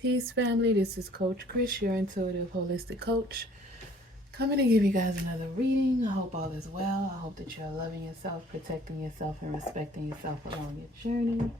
Peace, family. This is Coach Chris, your intuitive holistic coach, coming to give you guys another reading. I hope all is well. I hope that you're loving yourself, protecting yourself, and respecting yourself along your journey.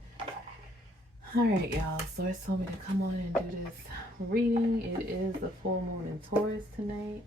All right, y'all. Source told me to come on and do this reading. It is the full moon in Taurus tonight,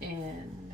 and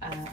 I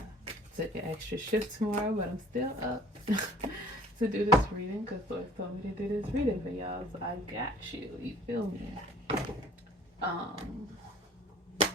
took an extra shift tomorrow, but I'm still up to do this reading because Source told me to do this reading for y'all. So I got you. You feel me?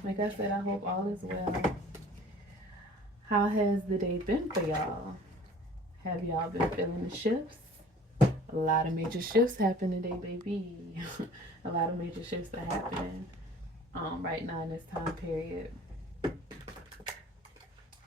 Like I said, I hope all is well. How has the day been for y'all? Have y'all been feeling the shifts? A lot of major shifts happen today, baby. A lot of major shifts are happening right now in this time period.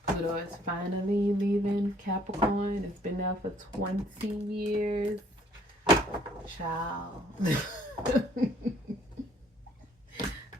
Pluto is finally leaving Capricorn. It's been there for 20 years. Child.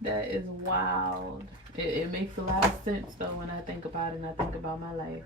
That is wild. It makes a lot of sense though when I think about it and I think about my life.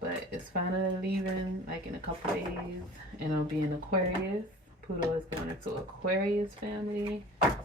But it's finally leaving like in a couple days, and it'll be in Aquarius. Pluto is going into Aquarius family. It's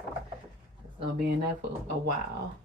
gonna be in that for a while.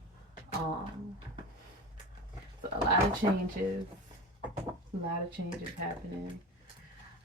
So a lot of changes happening.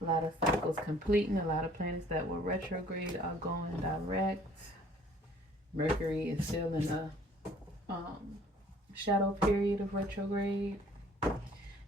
A lot of cycles completing. A lot of planets that were retrograde are going direct. Mercury is still in a shadow period of retrograde.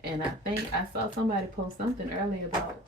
And I think I saw somebody post something earlier about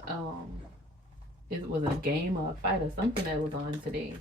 it was a game or a fight or something that was on today.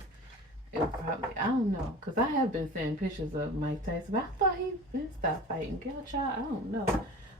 It was probably, I don't know, because I have been seeing pictures of Mike Tyson, but I thought he been stopped fighting. Girl, child, I don't know.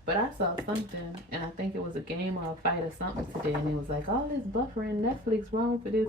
But I saw something, and I think it was a game or a fight or something today, and it was like, all this buffering, Netflix wrong for this.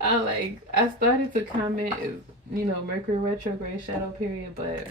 I started to comment, Mercury retrograde shadow period, but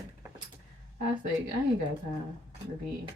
I say, I ain't got time to be,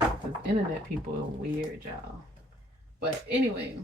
because internet people are weird, y'all. But anyway,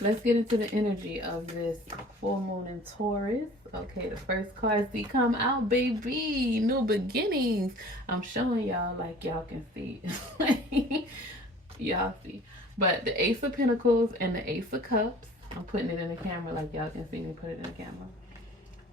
let's get into the energy of this full moon in Taurus. Okay, the first cards see come out, baby. New beginnings. I'm showing y'all like y'all can see. Y'all see. But the Ace of Pentacles and the Ace of Cups. I'm putting it in the camera like y'all can see me put it in the camera.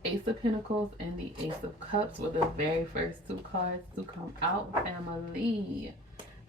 Ace of Pentacles and the Ace of Cups were the very first two cards to come out, family.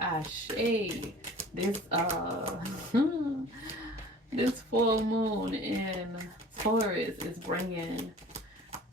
Ashe. This this full moon in Taurus is bringing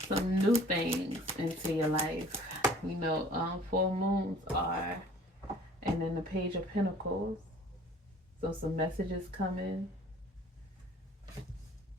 some new things into your life. Full moons are, and then the Page of Pentacles. So some messages coming.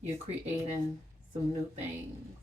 You're creating some new things.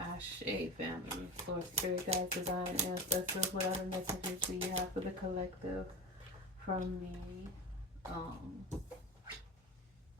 Ashe, family. Lord, Spirit, Guides, Divine Ancestors, what other messages do you have for the collective from the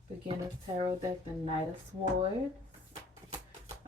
Beginner's Tarot deck, the Knight of Swords?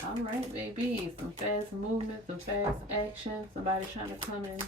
All right, baby. Some fast movement, some fast action. Somebody trying to come and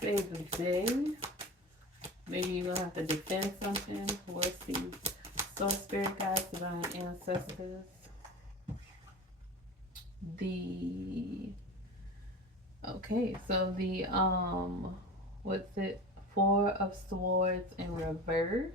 save the day. Maybe you're going to have to defend something. We'll see. So, Spirit, Guides, Divine Ancestors. So the what's it? Four of Swords in reverse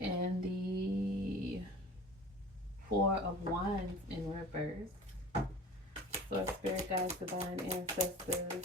and the Four of Wands in reverse. So Spirit, Guides, Divine Ancestors.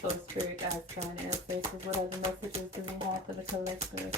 So Spirit, Guides, Divine Ancestors, what other messages do we have for the collective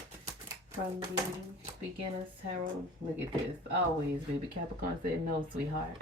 from the Beginner's Tarot? Look at this. Always, baby. Capricorn said no, sweetheart.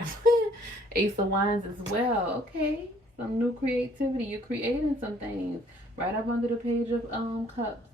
Ace of Wands as well. Okay. Some new creativity. You're creating some things. Right up under the Page of Cups.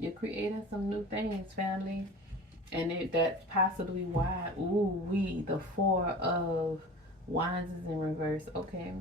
You're creating some new things, family. And that's possibly why, the Four of Wands is in reverse. Okay.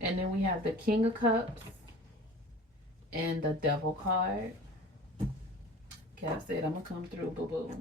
And then we have the King of Cups and the Devil card. I said I'm gonna come through, boo-boo.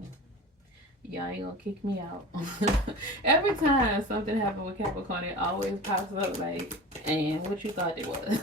Y'all ain't gonna kick me out. Every time something happens with Capricorn, it always pops up like, and what you thought it was.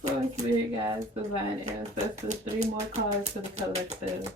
So Spirit, Guides, Divine Ancestors. 3 more cards for the collective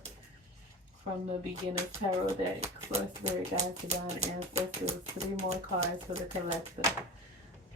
from the beginner's tarot deck. Source, spirit, guides, divine ancestors. 3 more cards for the collector.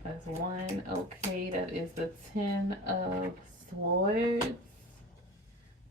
That's 1. Okay, that is the 10 of Swords.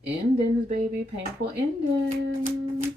Endings, baby. Painful endings.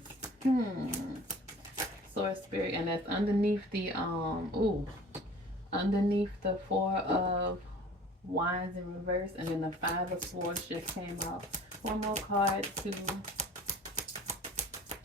Source, spirit, and that's underneath the underneath the 4 of Wands in reverse, and then the 5 of Swords just came out. 1 more card to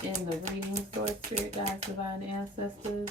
end the reading. Source, spirit, guides, divine ancestors.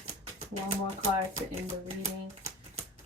1 more card to end the reading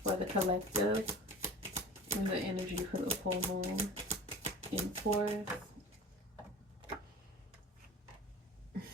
for the collective and the energy for the full moon in Taurus.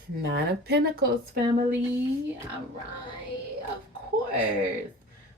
9 of Pentacles, family. All right, of course.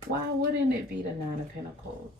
Why wouldn't it be the 9 of Pentacles?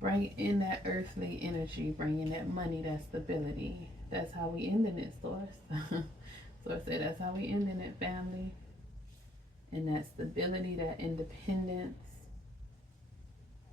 Right in that earthly energy, bringing that money, that stability. That's how we ending it, Source. Source said that's how we ending it, family. And that stability, that independence.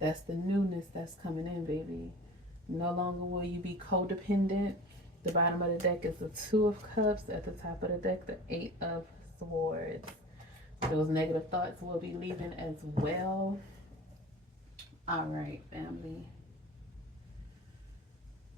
That's the newness that's coming in, baby. No longer will you be codependent. The bottom of the deck is the 2 of Cups. At the top of the deck, the 8 of Swords. Those negative thoughts will be leaving as well. All right, family.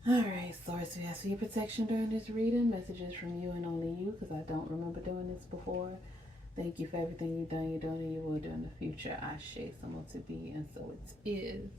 All right, Source, we ask for your protection during this reading. Messages from you and only you, because I don't remember doing this before. Thank you for everything you've done, you're doing, and you will do in the future. Ashe, so much to be, and so it is.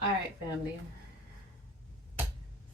All right, family.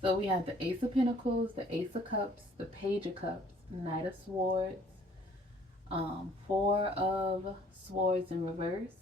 So we have the Ace of Pentacles, the Ace of Cups, the Page of Cups, Knight of Swords, 4 of Swords in reverse,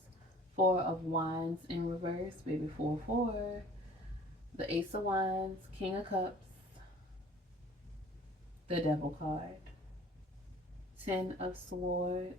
4 of Wands in reverse, maybe 4, 4, the Ace of Wands, King of Cups, the Devil card, 10 of Swords,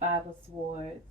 5 of Swords,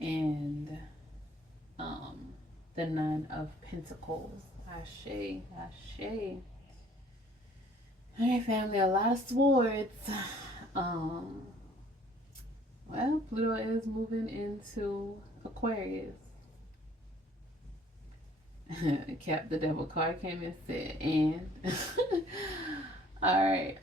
and the 9 of Pentacles. Ashe, ashe. Alright, family, a lot of swords. Well, Pluto is moving into Aquarius. Cap, the Devil card came and said, and. Alright,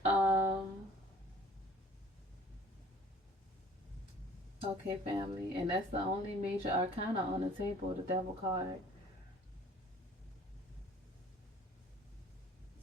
okay, family, and that's the only major arcana on the table, the Devil card.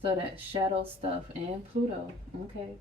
So that shadow stuff and Pluto. Okay.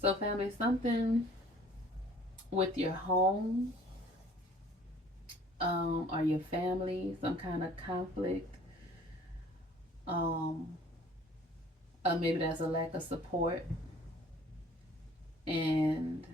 So family, something with your home or your family, some kind of conflict. Maybe there's a lack of support and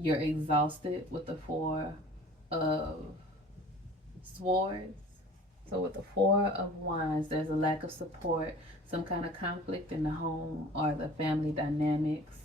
you're exhausted with the 4 of Swords. So with the 4 of Wands, there's a lack of support, some kind of conflict in the home or the family dynamics,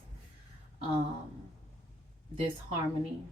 disharmony,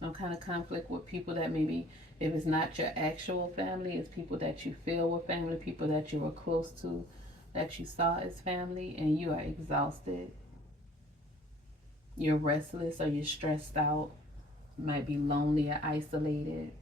some kind of conflict with people that maybe, if it's not your actual family, it's people that you feel were family, people that you were close to, that you saw as family, and you are exhausted. You're restless or you're stressed out, might be lonely or isolated.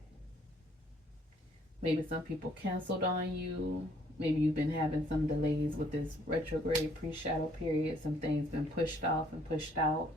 Maybe some people canceled on you. Maybe you've been having some delays with this retrograde pre-shadow period. Some things been pushed off and pushed out.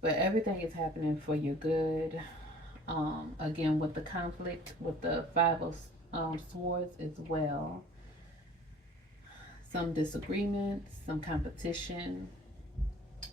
But everything is happening for your good. Again, with the conflict with the 5 of Swords as well. Some disagreements, some competition.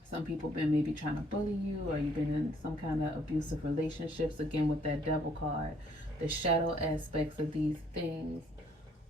Some people been maybe trying to bully you, or you've been in some kind of abusive relationships. Again, with that Devil card. The shadow aspects of these things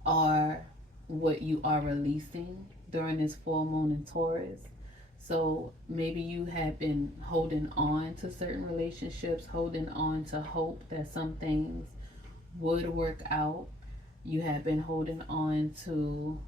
are what you are releasing during this full moon in Taurus. So maybe you have been holding on to certain relationships, holding on to hope that some things would work out. You have been holding on to,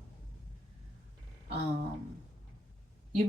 you've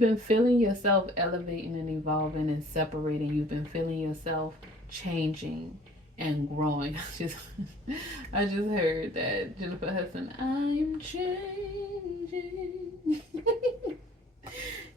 been feeling yourself elevating and evolving and separating. You've been feeling yourself changing and growing. I just heard that Jennifer Hudson, I'm changing.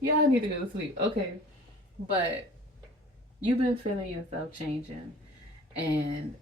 Yeah, I need to go to sleep. Okay. But you've been feeling yourself changing, and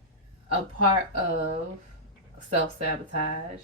a part of self-sabotage,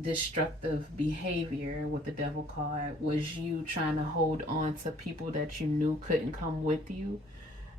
destructive behavior with the devil card was you trying to hold on to people that you knew couldn't come with you,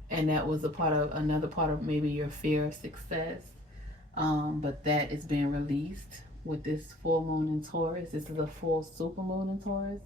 and that was another part of maybe your fear of success. But that is being released with this full moon in Taurus. This is a full super moon in Taurus,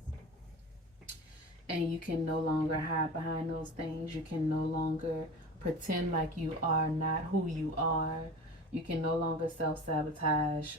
and you can no longer hide behind those things. You can no longer pretend like you are not who you are. You can no longer self-sabotage.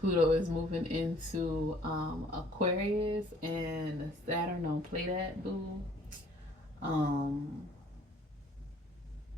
Pluto is moving into Aquarius, and Saturn don't play that, boo.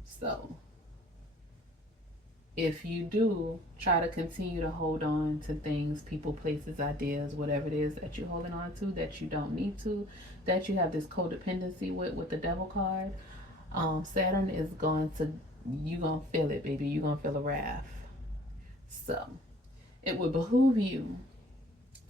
So if you do try to continue to hold on to things, people, places, ideas, whatever it is that you're holding on to that you don't need to, that you have this codependency with the devil card, Saturn is going to, you gonna feel it, baby. You gonna feel a wrath. So it would behoove you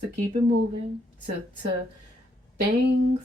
to keep it moving, to things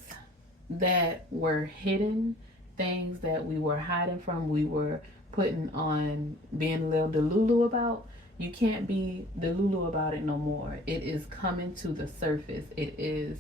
that were hidden, things that we were hiding from, we were putting on, being a little delulu about. You can't be delulu about it no more. It is coming to the surface. It is,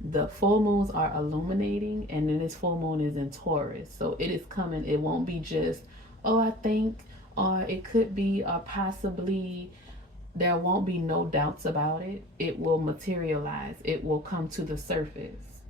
the full moons are illuminating, and then this full moon is in Taurus. So it is coming. It won't be just, oh, I think, or it could be, or possibly. There won't be no doubts about it. It will materialize. It will come to the surface.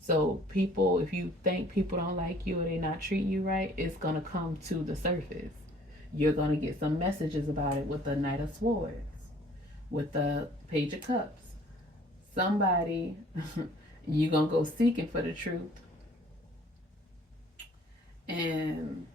So people, if you think people don't like you or they not treat you right, it's going to come to the surface. You're going to get some messages about it with the Knight of Swords, with the Page of Cups. Somebody, you're going to go seeking for the truth. And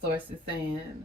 Source is saying,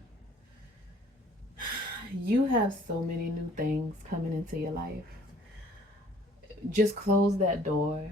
you have so many new things coming into your life. Just close that door.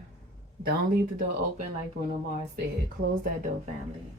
Don't leave the door open like Bruno Mars said. Close that door, family.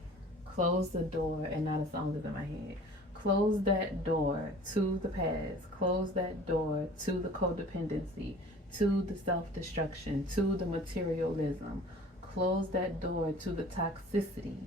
Close the door, and not a song is in my head. Close that door to the past. Close that door to the codependency, to the self-destruction, to the materialism. Close that door to the toxicity.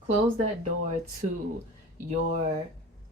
Close that door to your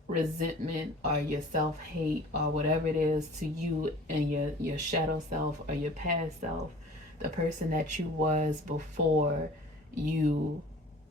resentment or your self-hate or whatever it is to you and your shadow self or your past self, the person that you was before you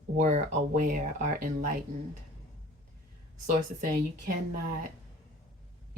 were aware or enlightened. Source is saying you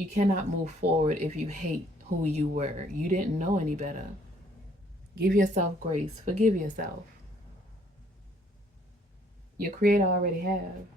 cannot move forward if you hate who you were. You didn't know any better. Give yourself grace. Forgive yourself. Your creator already have.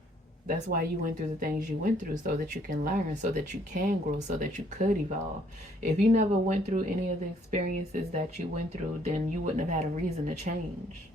That's why you went through the things you went through, so that you can learn, so that you can grow, so that you could evolve. If you never went through any of the experiences that you went through, then you wouldn't have had a reason to change.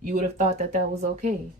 You would have thought that that was okay.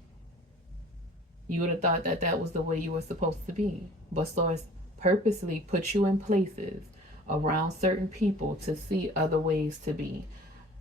You would have thought that that was the way you were supposed to be. But Source purposely put you in places around certain people to see other ways to be.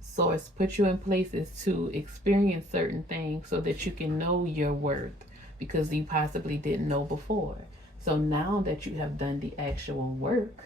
Source put you in places to experience certain things so that you can know your worth, because you possibly didn't know before. So now that you have done the actual work,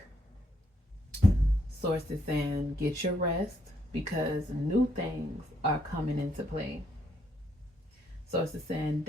Source is saying get your rest, because new things are coming into play. Source is saying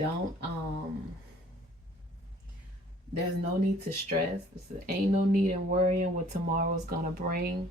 there's no need to stress. There ain't no need in worrying what tomorrow's gonna bring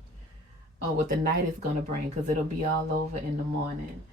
or what the night is gonna bring, because it'll be all over in the morning.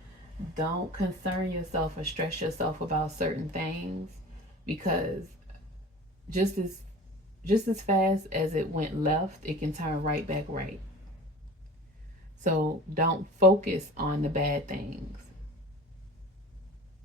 Don't concern yourself or stress yourself about certain things, because just as fast as it went left, it can turn right back right. So don't focus on the bad things.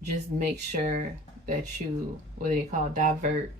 Just make sure that you, what they call, divert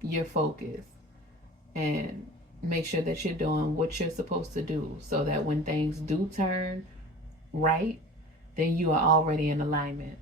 your focus, and make sure that you're doing what you're supposed to do, so that when things do turn right, then you are already in alignment.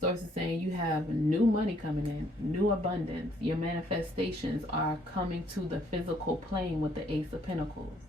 Source is saying you have new money coming in, new abundance. Your manifestations are coming to the physical plane with the Ace of Pentacles.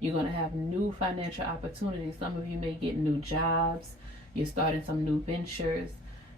You're going to have new financial opportunities. Some of you may get new jobs. You're starting some new ventures.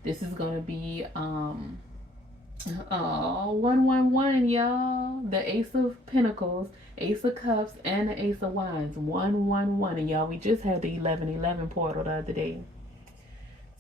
This is going to be 111, y'all. The Ace of Pentacles, Ace of Cups, and the Ace of Wands. 111. And y'all, we just had the 1111 portal the other day.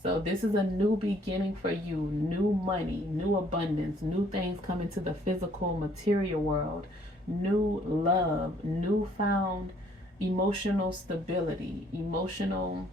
So this is a new beginning for you. New money, new abundance, new things come into the physical material world, new love, newfound emotional stability, emotional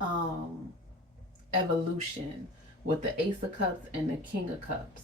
um evolution with the Ace of Cups and the King of Cups.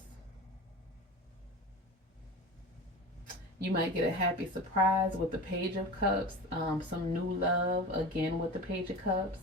You might get a happy surprise with the Page of Cups, some new love again with the Page of Cups.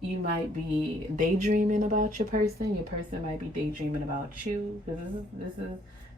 You might be daydreaming about your person. Your person might be daydreaming about you.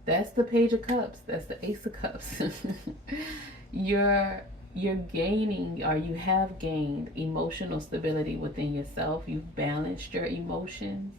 That's the Page of Cups. That's the Ace of Cups. you're you're gaining, or you have gained, emotional stability within yourself. You've balanced your emotions,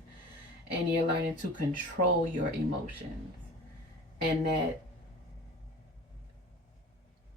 and you're learning to control your emotions. And that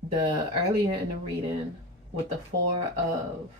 the earlier in the reading with the Four of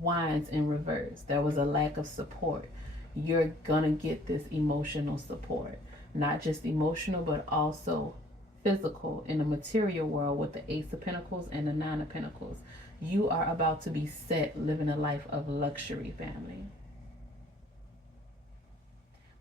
Wands in reverse, there was a lack of support. You're gonna get this emotional support, not just emotional but also physical in the material world with the Ace of Pentacles and the Nine of Pentacles. You are about to be set living a life of luxury, family.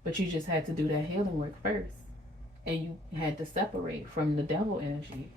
But you just had to do that healing work first, and you had to separate from the devil energy.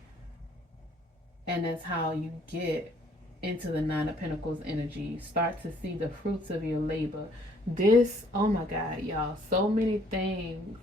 And that's how you get into the Nine of Pentacles energy. Start to see the fruits of your labor. This, oh my God, y'all, so many things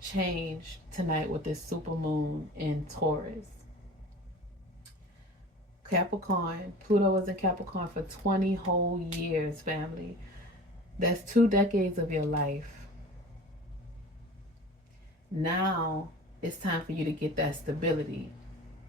changed tonight with this super moon in Taurus. Capricorn, Pluto was in Capricorn for 20 whole years, family. That's 2 decades of your life. Now it's time for you to get that stability.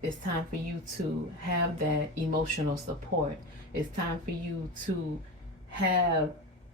It's time for you to have that emotional support. It's time for you to have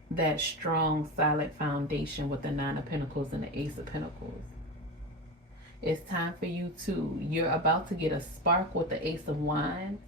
that strong, solid foundation with the Nine of Pentacles and the Ace of Pentacles. It's time for you to, you're about to get a spark with the Ace of Wands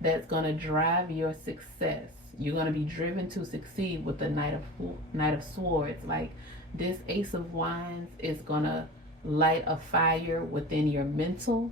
that's going to drive your success. You're going to be driven to succeed with the Knight of Swords. Like, this Ace of Wands is going to light a fire within your mental.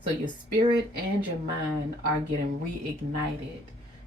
So your spirit and your mind are getting reignited,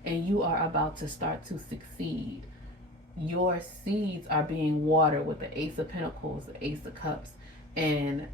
and you are about to start to succeed. Your seeds are being watered with the Ace of Pentacles, the Ace of Cups, and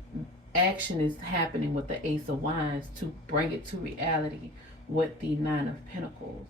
action is happening with the Ace of Wands to bring it to reality with the Nine of Pentacles.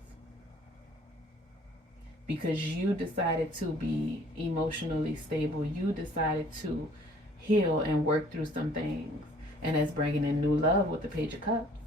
Because you decided to be emotionally stable, you decided to heal and work through some things. And that's bringing in new love with the Page of Cups.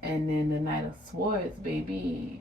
And then the Knight of Swords, baby,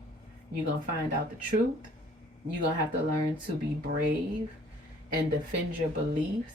you're going to find out the truth. You're going to have to learn to be brave and defend your beliefs,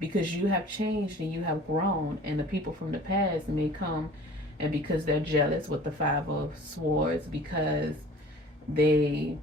because you have changed and you have grown. And the people from the past may come, and because they're jealous with the Five of Swords, because they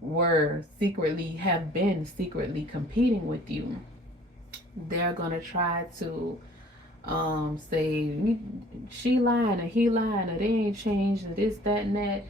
have been secretly competing with you, they're gonna try to say she lying or he lying or they ain't changed or this, that, and that.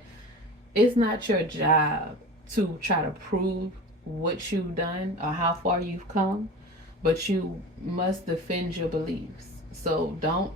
It's not your job to try to prove what you've done or how far you've come, but you must defend your beliefs. So don't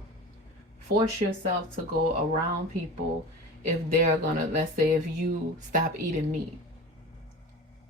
force yourself to go around people if they're gonna, let's say if you stop eating meat,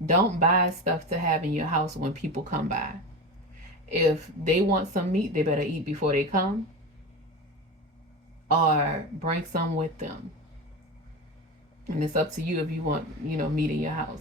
don't buy stuff to have in your house when people come by. If they want some meat, they better eat before they come, or bring some with them. And it's up to you if you want, meat in your house.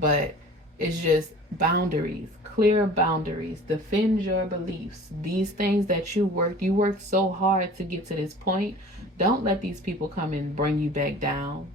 But it's just boundaries, clear boundaries. Defend your beliefs. These things that you worked so hard to get to this point. Don't let these people come and bring you back down,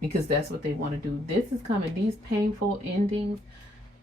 because that's what they want to do. This is coming, these painful endings,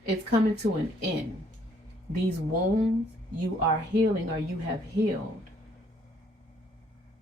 it's coming to an end. These wounds you are healing, or you have healed.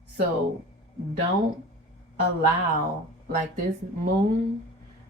So don't allow, like this moon,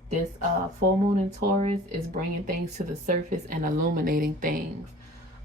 this full moon in Taurus is bringing things to the surface and illuminating things.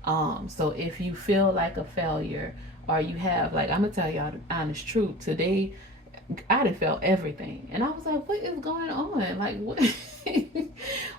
So if you feel like a failure, or you have, like, I'm gonna tell y'all the honest truth. Today, I done felt everything, and I was like, "What is going on? Like, what?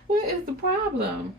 What is the problem?"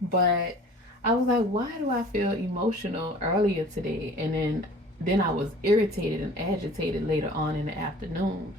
But I was like, "Why do I feel emotional earlier today?" And then I was irritated and agitated later on in the afternoon.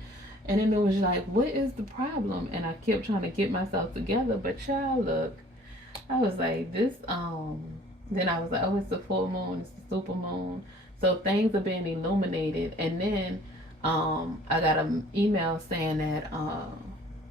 And then it was like, what is the problem? And I kept trying to get myself together. But child, look, I was like, then I was like, oh, it's the full moon, it's the super moon. So things are being illuminated. And then I got an email saying that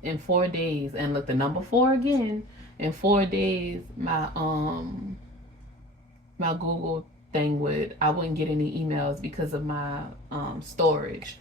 in 4 days, and look, the number 4 again, in 4 days, my Google thing I wouldn't get any emails because of my storage.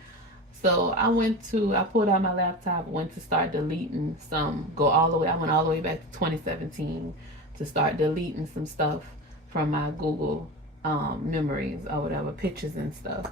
So I pulled out my laptop, went to start deleting I went all the way back to 2017 to start deleting some stuff from my Google memories or whatever, pictures and stuff.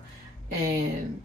And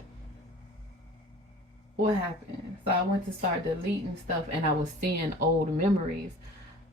what happened? So I went to start deleting stuff, and I was seeing old memories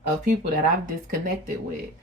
of people that I've disconnected with,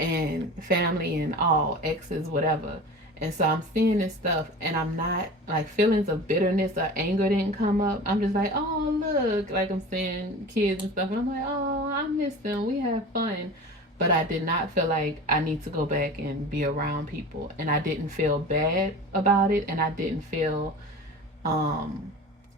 and family and all, exes, whatever. And so I'm seeing this stuff, and I'm not like, feelings of bitterness or anger didn't come up. I'm just like, oh, look, like I'm seeing kids and stuff, and I'm like, oh, I miss them. We have fun. But I did not feel like I need to go back and be around people, and I didn't feel bad about it, and I didn't feel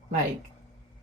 like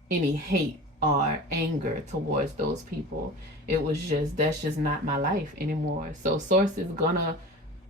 any hate or anger towards those people. It was just, that's just not my life anymore. So source is gonna,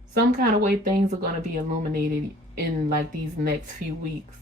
some kind of way, things are gonna be illuminated in like these next few weeks,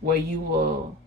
where you will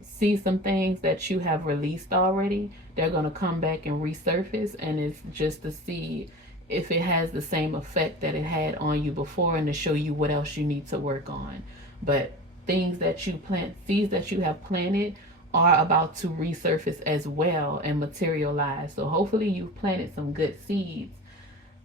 see some things that you have released already. They're gonna come back and resurface, and it's just to see if it has the same effect that it had on you before, and to show you what else you need to work on. But things that you plant, seeds that you have planted, are about to resurface as well and materialize. So hopefully you've planted some good seeds,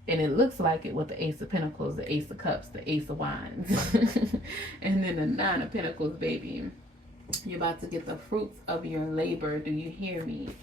and it looks like it with the Ace of Pentacles, the Ace of Cups, the Ace of Wands, and then the Nine of Pentacles, baby. You're about to get the fruits of your labor. Do you hear me?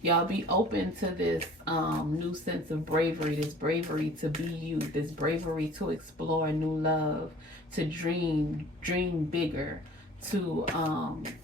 Y'all be open to this new sense of bravery, this bravery to be you, this bravery to explore new love, to dream bigger, to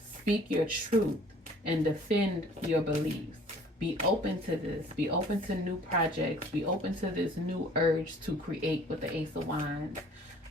speak your truth and defend your beliefs. Be open to this. Be open to new projects. Be open to this new urge to create with the Ace of Wands.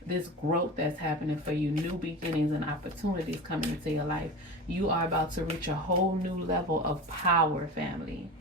This growth that's happening for you, new beginnings and opportunities coming into your life. You are about to reach a whole new level of power, family.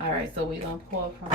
All right, so we're going to pull from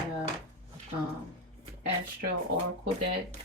the Astro Oracle deck.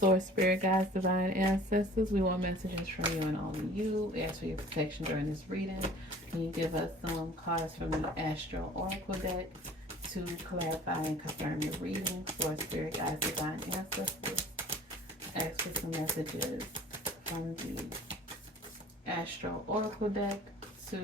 Source, Spirit, Guides, Divine Ancestors, we want messages from you and only you. We ask for your protection during this reading. Can you give us some cards from the Astro Oracle deck to clarify and confirm your reading? Source, Spirit, Guides, Divine Ancestors. Ask for some messages from the Astro Oracle deck to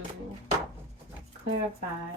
clarify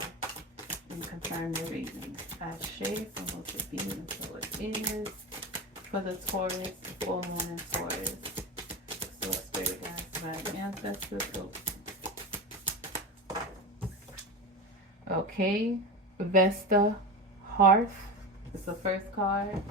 and confirm your reading. Ashe, from what it be and so it is. For the Taurus, full moon and Taurus. So Spirit, Guides, Divine Ancestors. Okay. Vesta Hearth is the first card.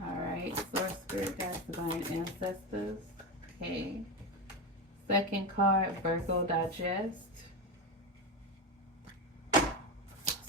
Alright, Source, Spirit, Guides, Divine Ancestors. Okay. Second card, Virgo Digest.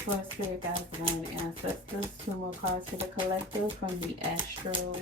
Source, Spirit, Guides, Divine Ancestors. 2 more cards for the collective from the Astro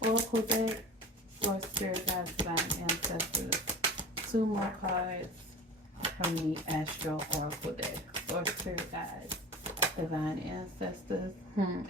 Oracle deck. Source, Spirit, Guides, Divine Ancestors. 2 more cards from the Astro Oracle deck. Source, Spirit, Guides, Divine Ancestors.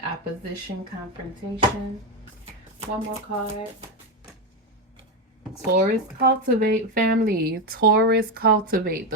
Opposition, confrontation. 1 more card. Taurus, cultivate, family. Taurus, cultivate.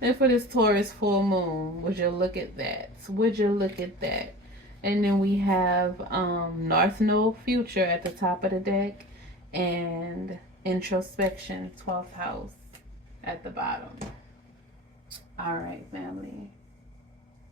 And for this Taurus full moon, would you look at that? Would you look at that? And then we have North Node Future at the top of the deck, and Introspection, 12th house at the bottom. All right, family.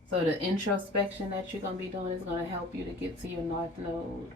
So the introspection that you're going to be doing is going to help you to get to your North Node.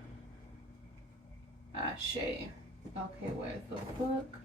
Ashe. Okay, where's the book?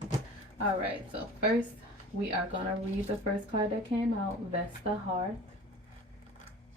All right, so first we are going to read the first card that came out, Vesta Hearth.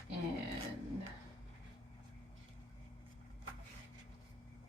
And,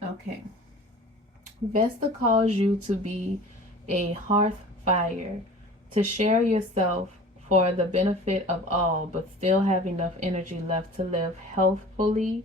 okay. Vesta calls you to be a hearth fire, to share yourself for the benefit of all, but still have enough energy left to live healthfully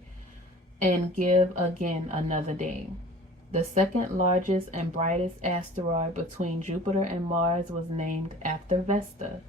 and give again another day. The second largest and brightest asteroid between Jupiter and Mars was named after Vesta,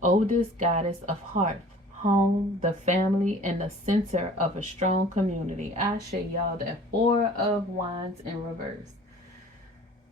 oldest goddess of hearth, home, the family, and the center of a strong community. I show y'all that Four of Wands in reverse.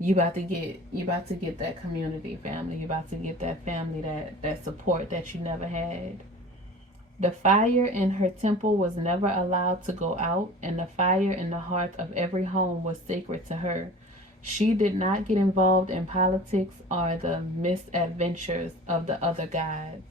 You about to get that community family. You about to get that family, that support that you never had. The fire in her temple was never allowed to go out, and the fire in the hearth of every home was sacred to her. She did not get involved in politics or the misadventures of the other gods.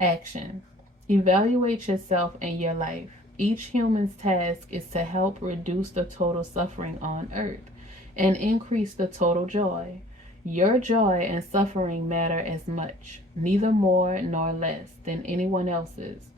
Action. Evaluate yourself and your life. Each human's task is to help reduce the total suffering on earth and increase the total joy. Your joy and suffering matter as much, neither more nor less, than anyone else's.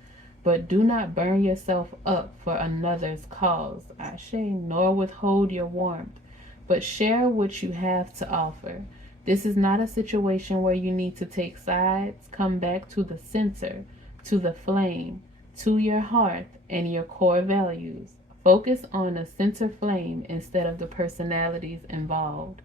But do not burn yourself up for another's cause, Ashe, nor withhold your warmth, but share what you have to offer. This is not a situation where you need to take sides. Come back to the center, to the flame, to your hearth and your core values. Focus on the center flame instead of the personalities involved.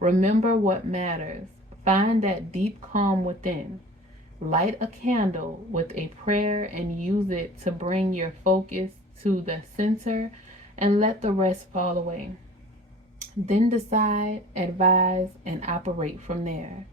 Remember what matters. Find that deep calm within. Light a candle with a prayer and use it to bring your focus to the center and let the rest fall away. Then decide, advise, and operate from there.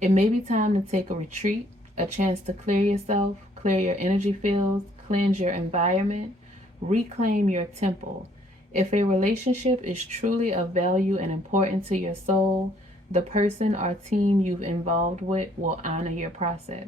It may be time to take a retreat, a chance to clear yourself, clear your energy fields, cleanse your environment, reclaim your temple. If a relationship is truly of value and important to your soul, the person or team you've involved with will honor your process.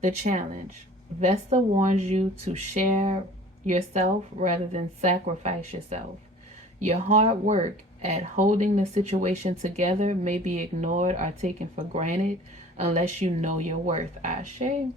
The challenge. Vesta warns you to share yourself rather than sacrifice yourself. Your hard work at holding the situation together may be ignored or taken for granted unless you know your worth. Ashe.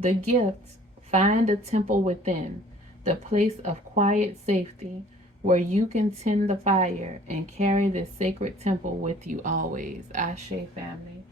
The gift. Find a temple within, the place of quiet safety, where you can tend the fire and carry this sacred temple with you always. Ashe, family.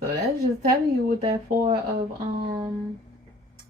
So that's just telling you with that Four of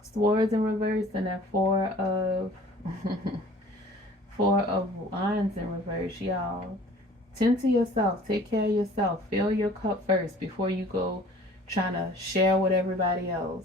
Swords in reverse and that Four of Four of Wands in reverse, y'all. Tend to yourself. Take care of yourself. Fill your cup first before you go trying to share with everybody else.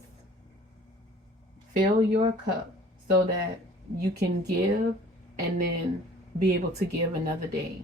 Fill your cup so that you can give and then be able to give another day.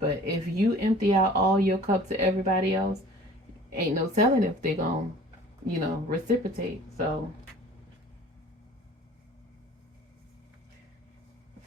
But if you empty out all your cup to everybody else, ain't no telling if they're going to, reciprocate. So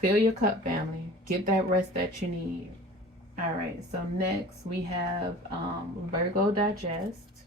fill your cup, family. Get that rest that you need. All right, so next we have Virgo Digest.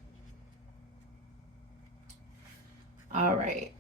All right.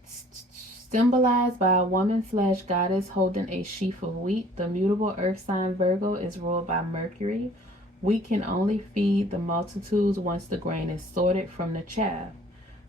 Symbolized by a woman/goddess holding a sheaf of wheat, the mutable earth sign Virgo is ruled by Mercury. Wheat can only feed the multitudes once the grain is sorted from the chaff.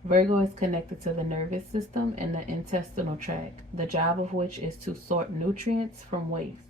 Virgo is connected to the nervous system and the intestinal tract, the job of which is to sort nutrients from waste.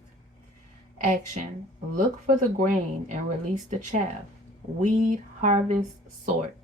Action. Look for the grain and release the chaff. Weed, harvest, sort.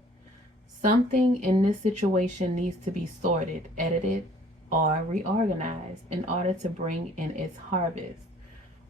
Something in this situation needs to be sorted, edited, or reorganized in order to bring in its harvest.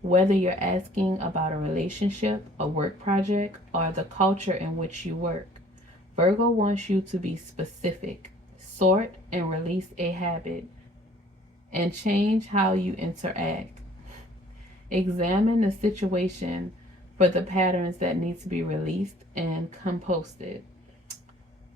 Whether you're asking about a relationship, a work project, or the culture in which you work, Virgo wants you to be specific, sort and release a habit, and change how you interact. Examine the situation for the patterns that need to be released and composted,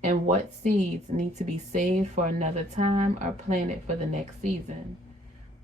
and what seeds need to be saved for another time or planted for the next season.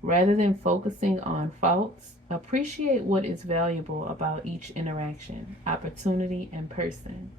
Rather than focusing on faults, appreciate what is valuable about each interaction, opportunity, and person.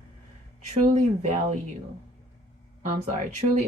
Truly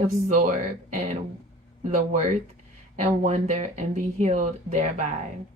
absorb and the worth and wonder and be healed thereby.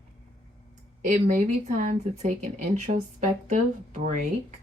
It may be time to take an introspective break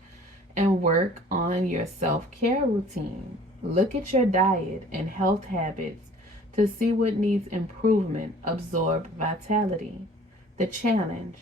and work on your self-care routine. Look at your diet and health habits to see what needs improvement. Absorb vitality. The challenge.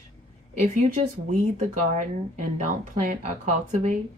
If you just weed the garden and don't plant or cultivate,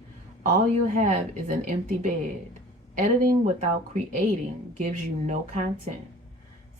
all you have is an empty bed. Editing without creating gives you no content.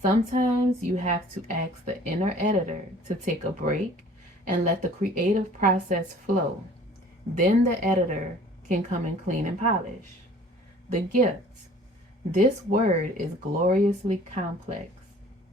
Sometimes you have to ask the inner editor to take a break and let the creative process flow. Then the editor can come and clean and polish. The gift. This word is gloriously complex.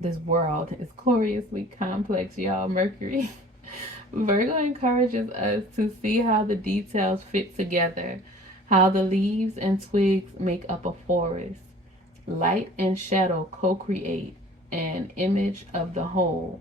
This world is gloriously complex, y'all. Mercury. Virgo encourages us to see how the details fit together, how the leaves and twigs make up a forest. Light and shadow co create an image of the whole.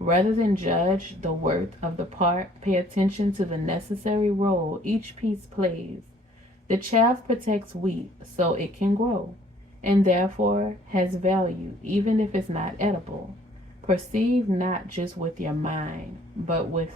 Rather than judge the worth of the part, pay attention to the necessary role each piece plays. The chaff protects wheat so it can grow, and therefore has value even if it's not edible. Perceive not just with your mind, but with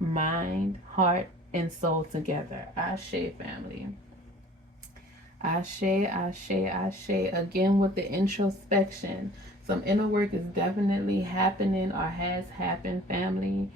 mind, heart, and soul together. Ashe, family. Ashe, ashe, ashe. Again with the introspection. Some inner work is definitely happening or has happened, family.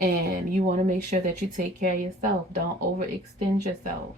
And you want to make sure that you take care of yourself. Don't overextend yourself.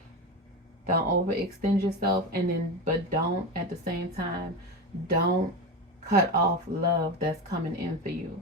Don't overextend yourself, and then, but don't at the same time, don't cut off love that's coming in for you.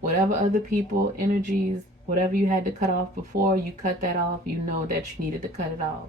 Whatever other people, energies, whatever you had to cut off before, you cut that off. You know that you needed to cut it off.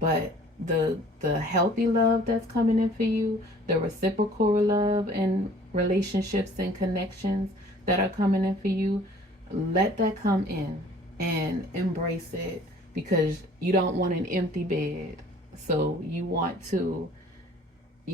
But the healthy love that's coming in for you, the reciprocal love and relationships and connections that are coming in for you, let that come in and embrace it, because you don't want an empty bed. So you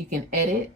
can edit,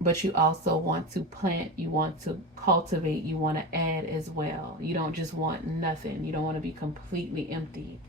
but you also want to plant, you want to cultivate, you want to add as well. You don't just want nothing. You don't want to be completely empty.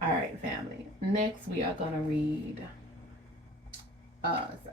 All right, family. Next, we are going to read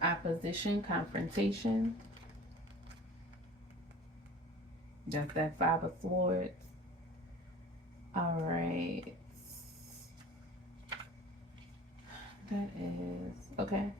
opposition, confrontation. That's that Five of Swords. All right. That is, okay.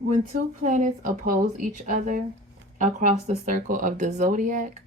When two planets oppose each other across the circle of the zodiac,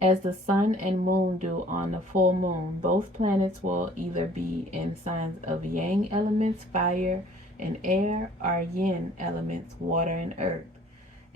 as the sun and moon do on the full moon, both planets will either be in signs of yang elements, fire and air, or yin elements, water and earth,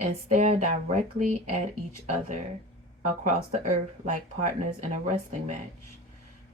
and stare directly at each other across the earth like partners in a wrestling match.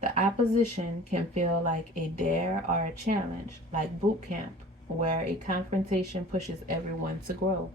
The opposition can feel like a dare or a challenge, like boot camp, where a confrontation pushes everyone to grow.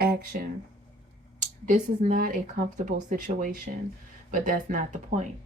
Action. This is not a comfortable situation, but that's not the point.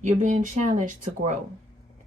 You're being challenged to grow.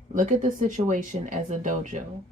Look at the situation as a dojo,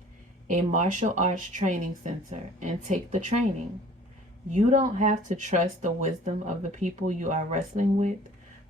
a martial arts training center, and take the training. You don't have to trust the wisdom of the people you are wrestling with,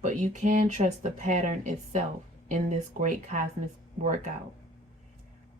but you can trust the pattern itself in this great cosmic workout.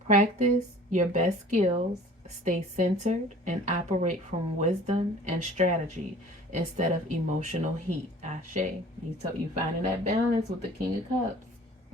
Practice your best skills, stay centered, and operate from wisdom and strategy instead of emotional heat. Ashe. You finding that balance with the King of Cups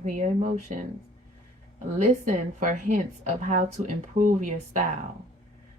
for your emotions. Listen for hints of how to improve your style.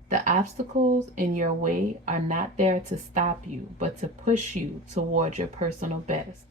The obstacles in your way are not there to stop you, but to push you toward your personal best.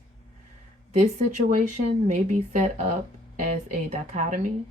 This situation may be set up as a dichotomy.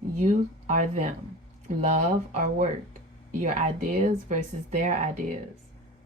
You are them, love or work, your ideas versus their ideas.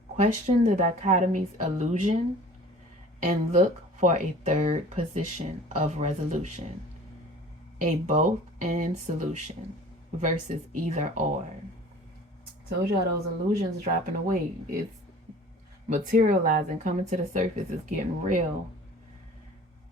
Question the dichotomy's illusion and look for a third position of resolution, a both and solution versus either or. Told y'all those illusions dropping away. It's materializing, coming to the surface. It's getting real.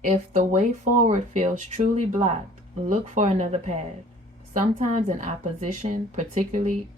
If the way forward feels truly blocked, look for another path. Sometimes an opposition, particularly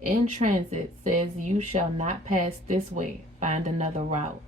in transit, says you shall not pass this way, find another route.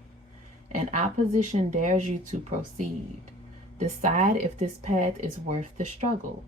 An opposition dares you to proceed. Decide if this path is worth the struggle.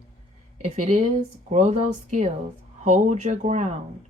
If it is, grow those skills, hold your ground,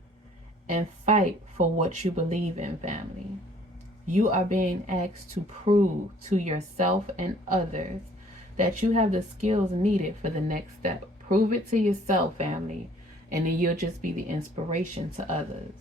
and fight for what you believe in, family. You are being asked to prove to yourself and others that you have the skills needed for the next step. Prove it to yourself, family, and then you'll just be the inspiration to others.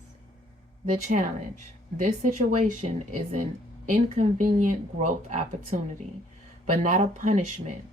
The challenge. This situation is an inconvenient growth opportunity, but not a punishment.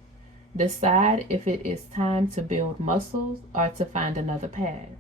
Decide if it is time to build muscles or to find another path.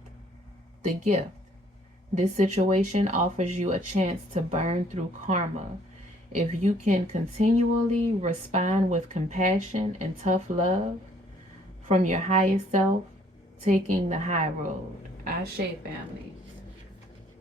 The gift. This situation offers you a chance to burn through karma. If you can continually respond with compassion and tough love from your highest self, taking the high road. Ashe, family.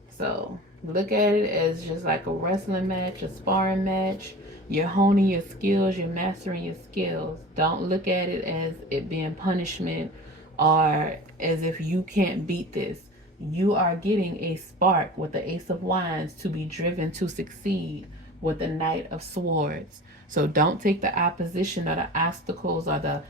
So look at it as just like a wrestling match, a sparring match. You're honing your skills, you're mastering your skills. Don't look at it as it being punishment or as if you can't beat this. You are getting a spark with the Ace of Wands to be driven to succeed with the Knight of Swords. So don't take the opposition or the obstacles or the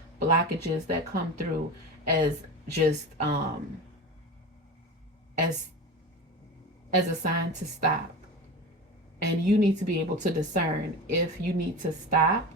blockages that come through as just as as a sign to stop. And you need to be able to discern if you need to stop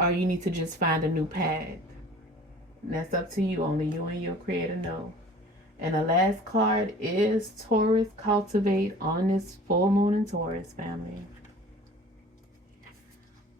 or you need to just find a new path. And that's up to you. Only you and your creator know. And the last card is Taurus cultivate on this full moon in Taurus, family.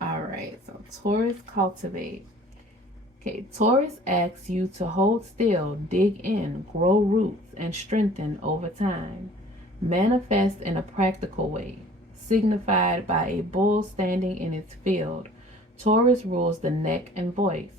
All right, so Taurus cultivate. Okay, Taurus asks you to hold still, dig in, grow roots, and strengthen over time. Manifest in a practical way, signified by a bull standing in its field. Taurus rules the neck and voice.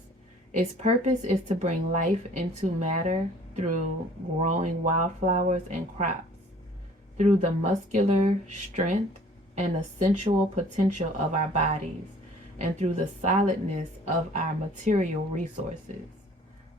Its purpose is to bring life into matter through growing wildflowers and crops, through the muscular strength and the sensual potential of our bodies, and through the solidness of our material resources.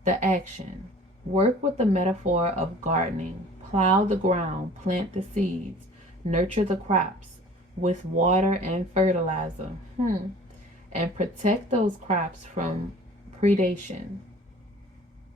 The action: work with the metaphor of gardening. Plow the ground, plant the seeds, nurture the crops with water and fertilizer, and protect those crops from predation.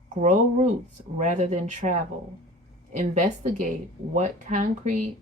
Grow roots rather than travel. Investigate what concrete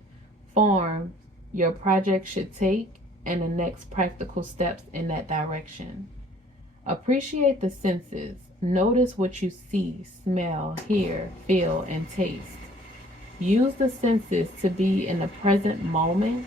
form your project should take and the next practical steps in that direction. Appreciate the senses. Notice what you see, smell, hear, feel, and taste. Use the senses to be in the present moment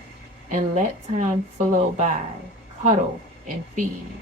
and let time flow by. Cuddle and feed.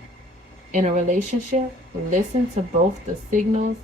In a relationship, listen to both the signals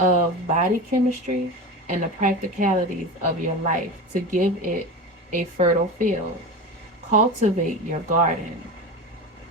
of body chemistry and the practicalities of your life to give it a fertile field. Cultivate your garden.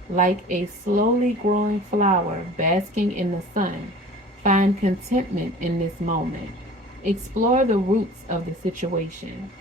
Like a slowly growing flower basking in the sun, find contentment in this moment. Explore the roots of the situation.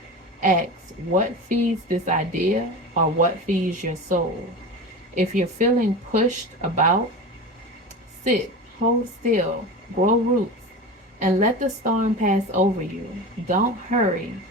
Ask what feeds this idea or what feeds your soul. If you're feeling pushed about, sit, hold still, grow roots, and let the storm pass over you. Don't hurry.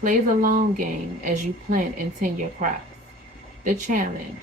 Play the long game as you plant and tend your crops. The challenge: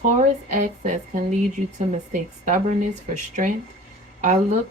Taurus access can lead you to mistake stubbornness for strength or look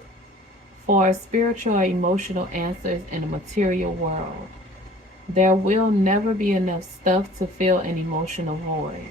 for spiritual or emotional answers in the material world. There will never be enough stuff to fill an emotional void.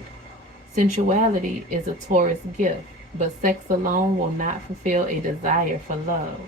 Sensuality is a Taurus gift, but sex alone will not fulfill a desire for love.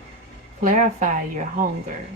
Clarify your hunger.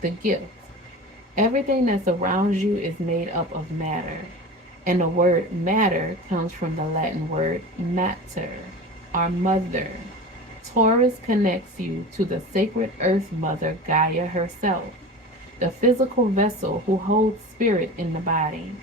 The gift: everything that's around you is made up of matter, and the word matter comes from the Latin word mater, or mother. Taurus connects you to the sacred earth mother Gaia herself, the physical vessel who holds spirit in the body,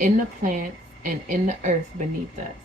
in the plants, and in the earth beneath us.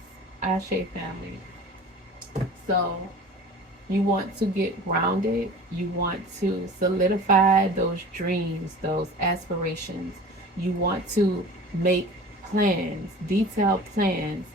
Ashe, family. So you want to get grounded. You want to solidify those dreams, those aspirations. You want to make plans, detailed plans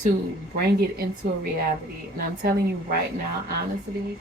to bring it into a reality. And I'm telling you right now, honestly,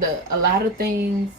a lot of things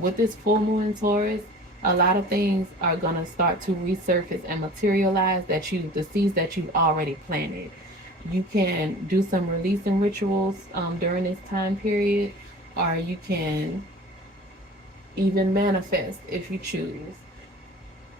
with this full moon in Taurus, a lot of things are gonna start to resurface and materialize the seeds that you've already planted. You can do some releasing rituals during this time period, or you can even manifest if you choose.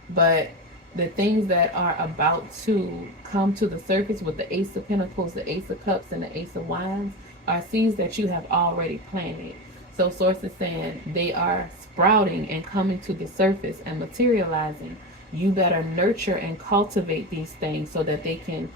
But the things that are about to come to the surface with the Ace of Pentacles, the Ace of Cups, and the Ace of Wands are seeds that you have already planted. So Source is saying they are sprouting and coming to the surface and materializing. You better nurture and cultivate these things so that they can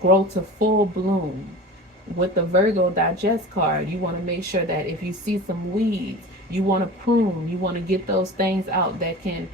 grow to full bloom. With the Virgo Digest card, you want to make sure that if you see some weeds, you want to prune, you want to get those things out that can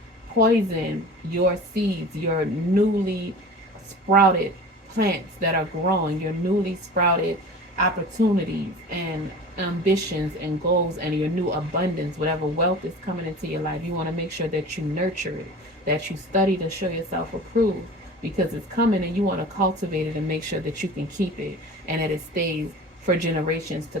poison your seeds, your newly sprouted plants that are growing, your newly sprouted opportunities and ambitions and goals, and your new abundance, whatever wealth is coming into your life. You want to make sure that you nurture it, that you study to show yourself approved, because it's coming, and you want to cultivate it and make sure that you can keep it and that it stays for generations to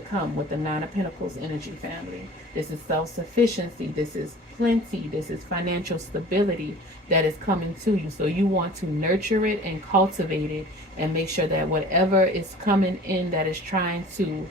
come with the Nine of Pentacles energy, family. This is self-sufficiency. This is plenty. This is financial stability that is coming to you. So you want to nurture it and cultivate it and make sure that whatever is coming in that is trying to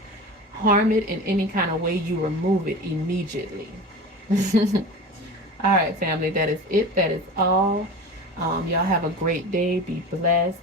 harm it in any kind of way, you remove it immediately. All right, family, that is it. That is all. Y'all have a great day. Be blessed.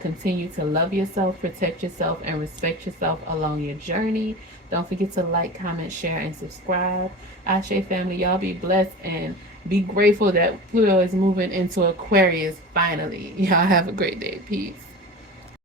Continue to love yourself, protect yourself, and respect yourself along your journey. Don't forget to like, comment, share, and subscribe. Ashe family, y'all be blessed and be grateful that Pluto is moving into Aquarius finally. Y'all have a great day. Peace.